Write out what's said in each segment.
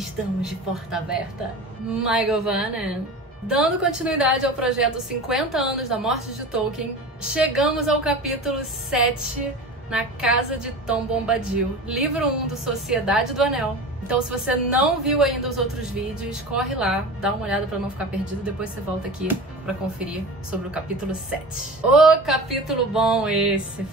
Estamos de porta aberta. Michael Vann. Dando continuidade ao projeto 50 anos da morte de Tolkien, chegamos ao capítulo 7, Na Casa de Tom Bombadil, livro 1 do Sociedade do Anel. Então, se você não viu ainda os outros vídeos, corre lá, dá uma olhada para não ficar perdido, depois você volta aqui para conferir sobre o capítulo 7. Ô, capítulo bom esse,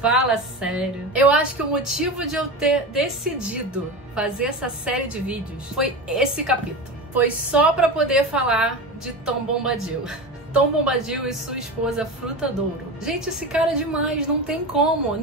fala sério. Eu acho que o motivo de eu ter decidido fazer essa série de vídeos foi esse capítulo. Foi só para poder falar de Tom Bombadil. Tom Bombadil e sua esposa Fruta Douro. Gente, esse cara é demais, não tem como,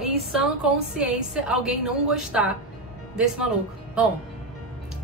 em sã consciência, alguém não gostar desse maluco. Bom,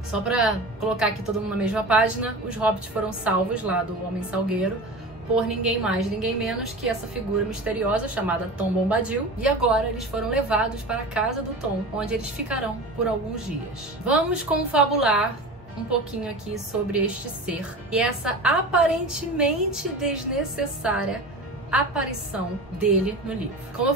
só pra colocar aqui todo mundo na mesma página, os hobbits foram salvos lá do Homem Salgueiro por ninguém mais, ninguém menos que essa figura misteriosa chamada Tom Bombadil, e agora eles foram levados para a casa do Tom, onde eles ficarão por alguns dias. Vamos confabular um pouquinho aqui sobre este ser e essa aparentemente desnecessária aparição dele no livro. Como eu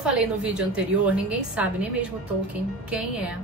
falei no vídeo anterior, ninguém sabe, nem mesmo Tolkien, quem é,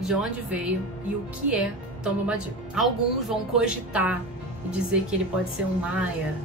de onde veio e o que é Tom Bombadil. Alguns vão cogitar e dizer que ele pode ser um Maia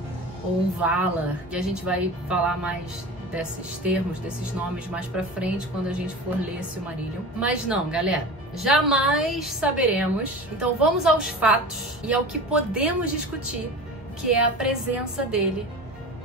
ou um Valar, e a gente vai falar mais desses termos, desses nomes mais pra frente quando a gente for ler Silmarillion. Mas não, galera, jamais saberemos. Então vamos aos fatos e ao que podemos discutir, que é a presença dele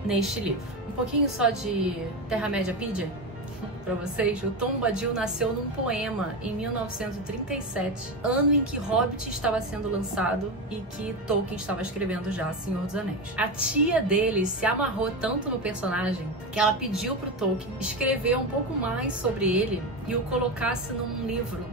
neste livro. Um pouquinho só de Terra-média-pídia para vocês. O Tom Bombadil nasceu num poema em 1937, ano em que Hobbit estava sendo lançado e que Tolkien estava escrevendo já Senhor dos Anéis. A tia dele se amarrou tanto no personagem que ela pediu pro Tolkien escrever um pouco mais sobre ele e o colocasse num livro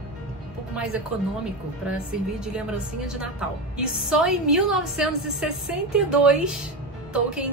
um pouco mais econômico para servir de lembrancinha de Natal. E só em 1962 Tolkien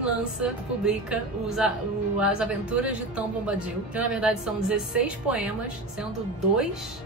publica As Aventuras de Tom Bombadil, que na verdade são 16 poemas, sendo 2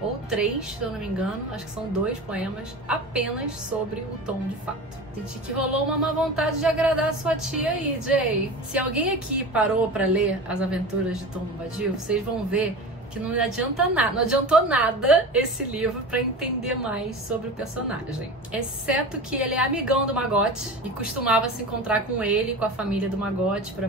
ou 3, se eu não me engano, acho que são 2 poemas, apenas sobre o Tom de fato. Senti que rolou uma má vontade de agradar a sua tia aí, Jay. Se alguém aqui parou para ler As Aventuras de Tom Bombadil, vocês vão ver que não adianta nada, não adiantou nada esse livro para entender mais sobre o personagem. Exceto que ele é amigão do Magote e costumava se encontrar com ele e com a família do Magote para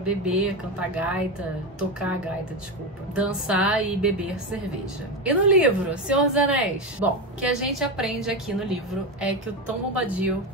beber, cantar gaita, tocar gaita, desculpa, dançar e beber cerveja. E no livro Senhor dos Anéis? Bom, o que a gente aprende aqui no livro é que o Tom Bombadil,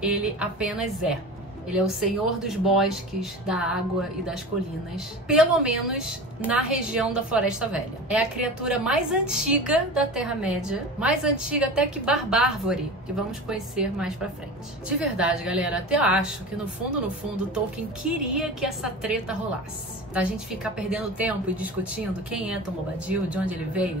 ele apenas é. Ele é o senhor dos bosques, da água e das colinas, pelo menos na região da Floresta Velha. É a criatura mais antiga da Terra-média, mais antiga até que Barbárvore, que vamos conhecer mais pra frente. De verdade, galera, até acho que no fundo, Tolkien queria que essa treta rolasse. Da gente ficar perdendo tempo e discutindo quem é Tom Bombadil, de onde ele veio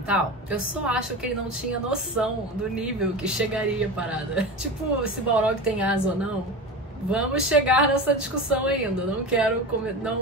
e tal. Eu só acho que ele não tinha noção do nível que chegaria a parada. Tipo, se Balrog tem asa ou não. Vamos chegar nessa discussão ainda, não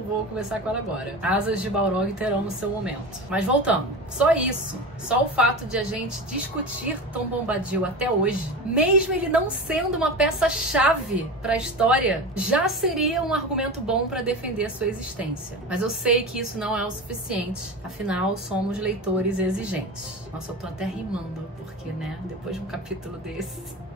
vou começar com ela agora. Asas de Balrog terão o seu momento. Mas voltando, só isso, só o fato de a gente discutir Tom Bombadil até hoje, mesmo ele não sendo uma peça-chave para a história, já seria um argumento bom para defender a sua existência. Mas eu sei que isso não é o suficiente, afinal somos leitores exigentes. Nossa, eu tô até rimando, porque, né, depois de um capítulo desse...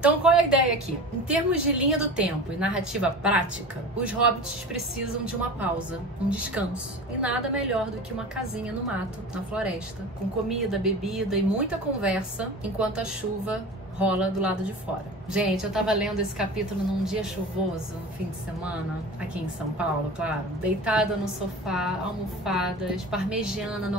Então, qual é a ideia aqui? Em termos de linha do tempo e narrativa prática, os hobbits precisam de uma pausa, um descanso. E nada melhor do que uma casinha no mato, na floresta, com comida, bebida e muita conversa, enquanto a chuva rola do lado de fora. Gente, eu tava lendo esse capítulo num dia chuvoso, no fim de semana, aqui em São Paulo, claro. Deitada no sofá, almofadas, parmegiana no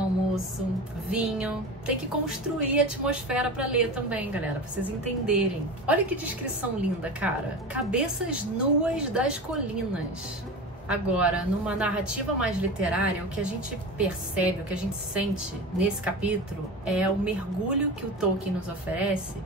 almoço, vinho. Tem que construir a atmosfera pra ler também, galera, pra vocês entenderem. Olha que descrição linda, cara. Cabeças nuas das colinas. Agora, numa narrativa mais literária, o que a gente percebe, o que a gente sente nesse capítulo é o mergulho que o Tolkien nos oferece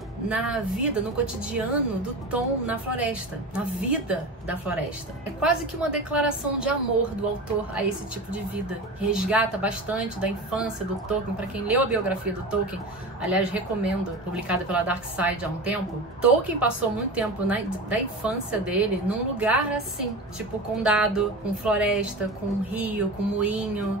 na vida, no cotidiano do Tom na floresta, na vida da floresta. É quase que uma declaração de amor do autor a esse tipo de vida. Resgata bastante da infância do Tolkien. Para quem leu a biografia do Tolkien, aliás, recomendo, publicada pela Dark Side há um tempo, Tolkien passou muito tempo da infância dele num lugar assim, tipo condado, com floresta, com rio, com moinho.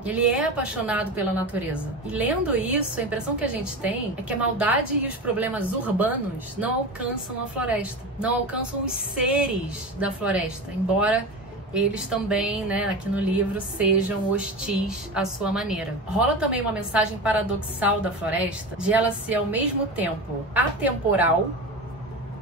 Ele é apaixonado pela natureza. E lendo isso, a impressão que a gente tem é que a maldade e os problemas urbanos não alcançam a floresta, não alcançam os seres da floresta, embora eles também, né, aqui no livro, sejam hostis à sua maneira. Rola também uma mensagem paradoxal da floresta, de ela ser ao mesmo tempo atemporal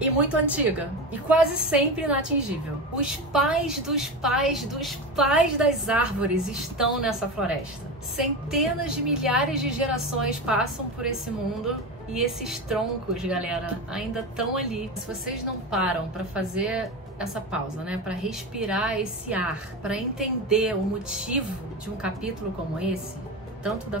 e muito antiga, e quase sempre inatingível. Os pais dos pais dos pais das árvores estão nessa floresta. Centenas de milhares de gerações passam por esse mundo e esses troncos, galera, ainda estão ali. Se vocês não param para fazer essa pausa, né, para respirar esse ar, para entender o motivo de um capítulo como esse, tanto da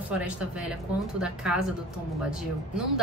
Floresta Velha quanto da casa do Tom Bombadil, não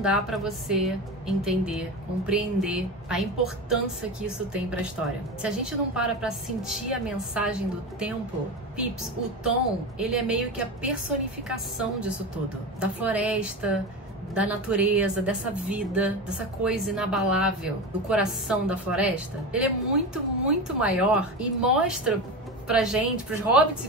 dá para você entender, compreender a importância que isso tem para a história. Se a gente não para sentir a mensagem do tempo, Pips, o Tom, ele é meio que a personificação disso tudo, da floresta, da natureza, dessa vida, dessa coisa inabalável do coração da floresta. Ele é muito, muito maior e mostra pra gente, pros hobbits e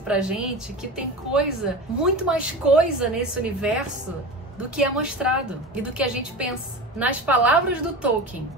pra gente, que tem coisa, muito mais coisa nesse universo do que é mostrado e do que a gente pensa. Nas palavras do Tolkien,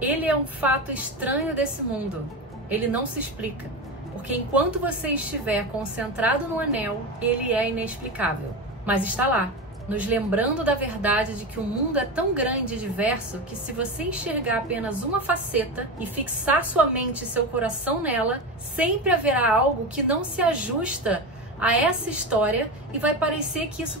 ele é um fato estranho desse mundo. Ele não se explica, porque enquanto você estiver concentrado no anel, ele é inexplicável. Mas está lá, nos lembrando da verdade de que o mundo é tão grande e diverso que se você enxergar apenas uma faceta e fixar sua mente e seu coração nela, sempre haverá algo que não se ajusta a essa história e vai parecer que isso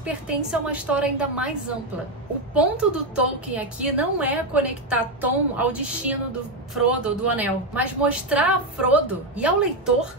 pertence a uma história ainda mais ampla. O ponto do Tolkien aqui não é conectar Tom ao destino do Frodo, do Anel, mas mostrar a Frodo e ao leitor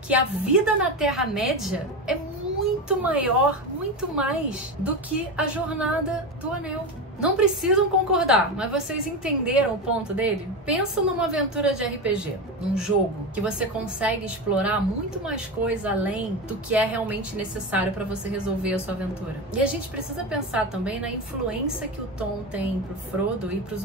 que a vida na Terra-média é muito maior, muito mais do que a jornada do Anel. Não precisam concordar, mas vocês entenderam o ponto dele? Pensa numa aventura de RPG, num jogo que você consegue explorar muito mais coisa além do que é realmente necessário para você resolver a sua aventura. E a gente precisa pensar também na influência que o Tom tem pro Frodo e pros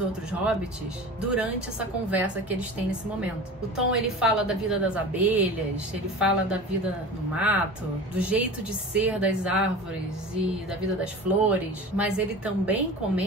outros hobbits durante essa conversa que eles têm nesse momento. O Tom, ele fala da vida das abelhas, ele fala da vida no mato, do jeito de ser das árvores e da vida das flores, mas ele também comenta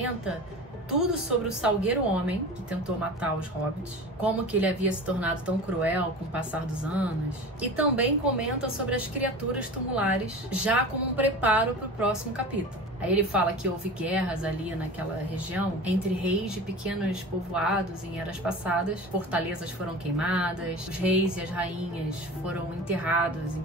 tudo sobre o Salgueiro Homem, que tentou matar os hobbits, como que ele havia se tornado tão cruel com o passar dos anos, e também comenta sobre as criaturas tumulares, já como um preparo para o próximo capítulo. Aí ele fala que houve guerras ali naquela região entre reis de pequenos povoados em eras passadas, fortalezas foram queimadas, os reis e as rainhas foram enterrados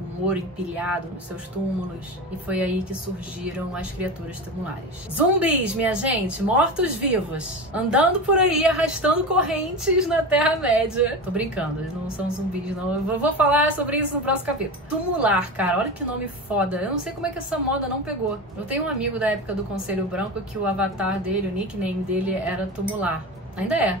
com ouro empilhado nos seus túmulos, e foi aí que surgiram as criaturas tumulares. Zumbis, minha gente, mortos-vivos, andando por aí, arrastando correntes na Terra-média. Tô brincando, eles não são zumbis, não. Eu vou falar sobre isso no próximo capítulo. Tumular, cara, olha que nome foda. Eu não sei como é que essa moda não pegou. Eu tenho um amigo da época do Conselho Branco que o avatar dele, o nickname dele era Tumular. Ainda é.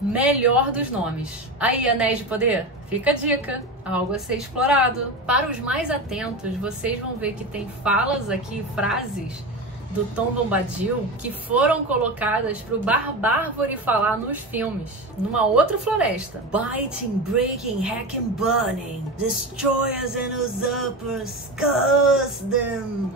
Melhor dos nomes. Aí, Anéis de Poder? Fica a dica. Algo a ser explorado. Para os mais atentos, vocês vão ver que tem falas aqui, frases do Tom Bombadil que foram colocadas pro Barbárvore falar nos filmes, numa outra floresta. Biting, breaking, hacking, burning, destroyers and usurpers, curse them.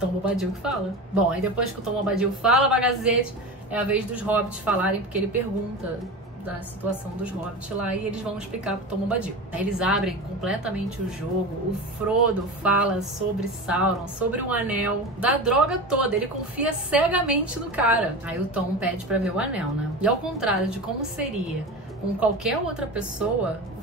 Tom Bombadil que fala. Bom, aí depois que o Tom Bombadil fala pra Gazette, é a vez dos hobbits falarem, porque ele pergunta da situação dos hobbits lá e eles vão explicar pro Tom Bombadil. Aí eles abrem completamente o jogo, o Frodo fala sobre Sauron, sobre o anel, da droga toda, ele confia cegamente no cara. Aí o Tom pede pra ver o anel, né? E ao contrário de como seria com qualquer outra pessoa, o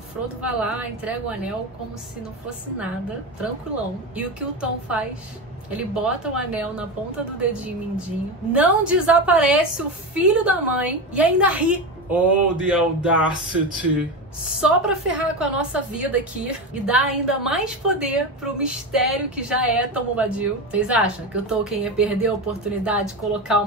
Frodo vai lá, entrega o anel como se não fosse nada, tranquilão. E o que o Tom faz? Ele bota o anel na ponta do dedinho mindinho, não desaparece o filho da mãe e ainda ri. Oh, the audacity. Só pra ferrar com a nossa vida aqui e dar ainda mais poder pro mistério que já é Tom Bombadil. Vocês acham que o Tolkien ia perder a oportunidade de colocar o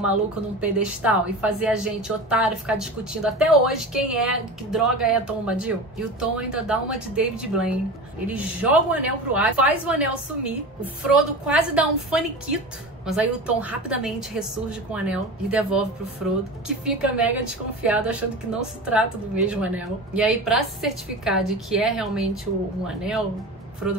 maluco num pedestal e fazer a gente, otário, ficar discutindo até hoje quem é, que droga é Tom Bombadil? E o Tom ainda dá uma de David Blaine. Ele joga o anel pro ar, faz o anel sumir, o Frodo quase dá um faniquito. Mas aí o Tom rapidamente ressurge com o anel e devolve pro Frodo, que fica mega desconfiado, achando que não se trata do mesmo anel. E aí, pra se certificar de que é realmente um anel, Frodo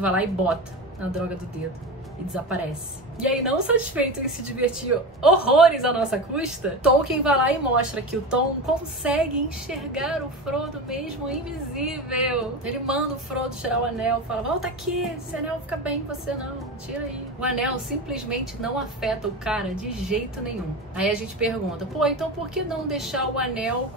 vai lá e bota na droga do dedo e desaparece. E aí, não satisfeito em se divertir horrores à nossa custa, Tolkien vai lá e mostra que o Tom consegue enxergar o Frodo mesmo invisível. Ele manda o Frodo tirar o anel, fala: volta aqui, esse anel fica bem em você não, tira aí. O anel simplesmente não afeta o cara de jeito nenhum. Aí a gente pergunta: pô, então por que não deixar o anel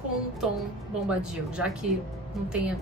com o Tom Bombadil, já que não tenha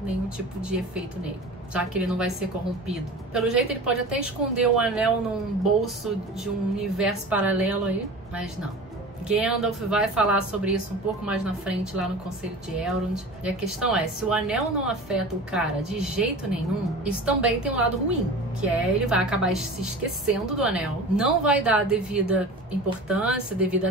nenhum tipo de efeito nele? Já que ele não vai ser corrompido. Pelo jeito, ele pode até esconder o anel num bolso de um universo paralelo aí, mas não. Gandalf vai falar sobre isso um pouco mais na frente, lá no Conselho de Elrond. E a questão é, se o anel não afeta o cara de jeito nenhum, isso também tem um lado ruim, que é ele vai acabar se esquecendo do anel, não vai dar a devida importância, devida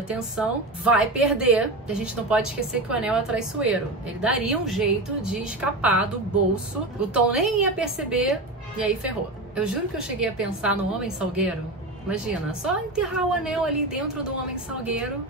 atenção, vai perder. E a gente não pode esquecer que o anel é traiçoeiro. Ele daria um jeito de escapar do bolso, o Tom nem ia perceber, e aí ferrou. Eu juro que eu cheguei a pensar no Homem Salgueiro. Imagina, só enterrar o anel ali dentro do Homem Salgueiro,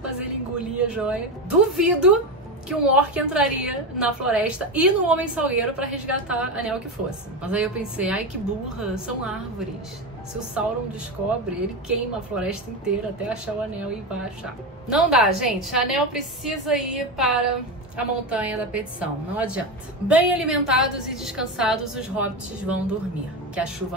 fazer ele engolir a joia. Duvido que um orc entraria na floresta e no Homem Salgueiro pra resgatar anel que fosse. Mas aí eu pensei, ai que burra, são árvores. Se o Sauron descobre, ele queima a floresta inteira até achar o anel e vai achar. Não dá, gente. Anel precisa ir para a montanha da petição. Não adianta. Bem alimentados e descansados, os hobbits vão dormir. Que a chuva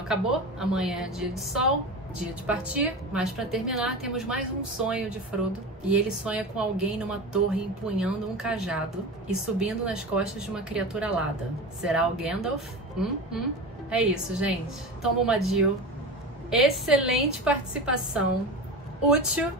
acabou, amanhã é dia de sol, dia de partir. Mas para terminar, temos mais um sonho de Frodo. E ele sonha com alguém numa torre empunhando um cajado e subindo nas costas de uma criatura alada. Será o Gandalf? É isso, gente. Tom Bombadil. Excelente participação, útil,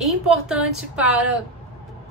importante para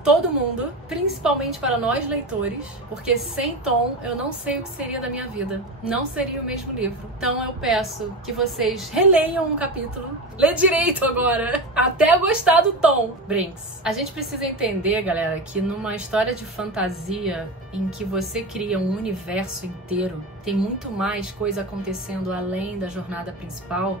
todo mundo, principalmente para nós leitores, porque sem Tom eu não sei o que seria da minha vida, não seria o mesmo livro. Então eu peço que vocês releiam um capítulo, lê direito agora, até gostar do Tom Brinks. A gente precisa entender, galera, que numa história de fantasia em que você cria um universo inteiro, tem muito mais coisa acontecendo além da jornada principal.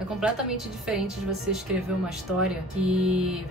É completamente diferente de você escrever uma história que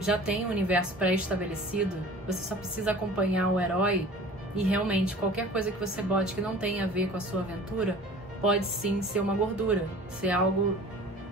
já tem um universo pré-estabelecido, você só precisa acompanhar o herói e realmente qualquer coisa que você bote que não tenha a ver com a sua aventura pode sim ser uma gordura, ser algo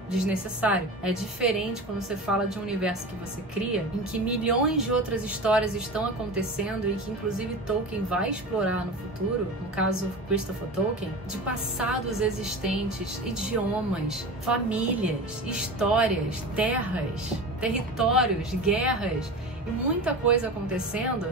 desnecessário. É diferente quando você fala de um universo que você cria, em que milhões de outras histórias estão acontecendo e que inclusive Tolkien vai explorar no futuro, no caso Christopher Tolkien, de passados existentes, idiomas, famílias, histórias, terras, territórios, guerras e muita coisa acontecendo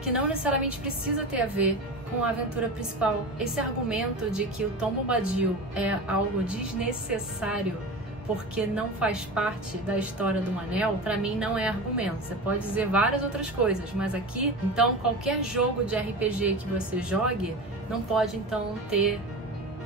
que não necessariamente precisa ter a ver com a aventura principal. Esse argumento de que o Tom Bombadil é algo desnecessário porque não faz parte da história do Anel, pra mim não é argumento. Você pode dizer várias outras coisas, mas aqui, então, qualquer jogo de RPG que você jogue, não pode, então, ter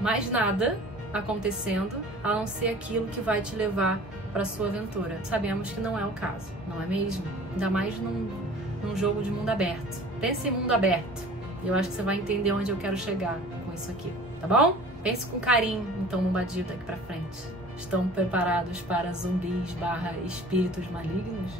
mais nada acontecendo, a não ser aquilo que vai te levar pra sua aventura. Sabemos que não é o caso, não é mesmo? Ainda mais num jogo de mundo aberto. Pense em mundo aberto. Eu acho que você vai entender onde eu quero chegar com isso aqui, tá bom? Pense com carinho, então, no Bombadil daqui pra frente. Estão preparados para zumbis / espíritos malignos?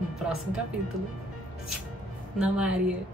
No próximo capítulo. Na Maria.